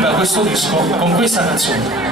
da questo disco con questa canzone.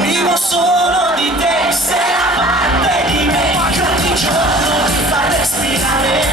Vivo solo di te, sei la parte di me che ogni giorno mi fa respirare.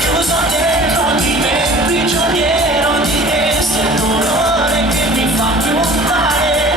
Chiuso dentro di me, prigioniero di te, sei il dolore che mi fa più male.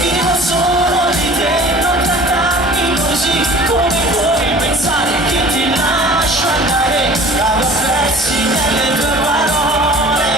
Vivo solo di te, non trattarmi così, come puoi pensare che ti lascio andare? Cavo pezzi nelle tue parole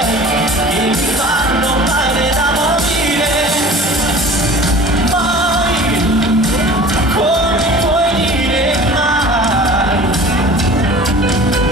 che mi fanno male da morire.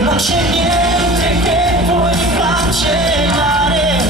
Non c'è niente che puoi cancellare,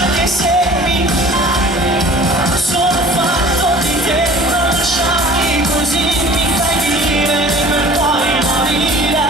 anche se mi sono fatto di te, non lasciarmi così, mi fai vivere per poi morire.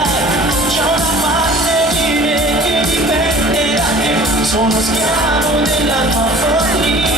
C'è una parte di me che dipende da te, sono schiavo della tua follia.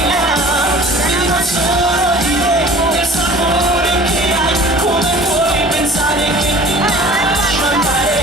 Vivo solo di te, del sapore che hai, come puoi pensare che ti lascio andare?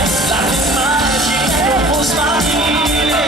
Non può svanire,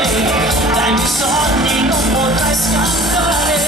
dai miei sogni non potrai scappare.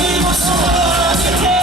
Vivo solo di te,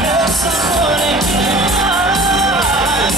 del sapore che hai,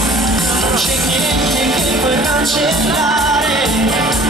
non c'è niente che puoi cancellare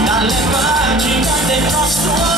dalle pagine del nostro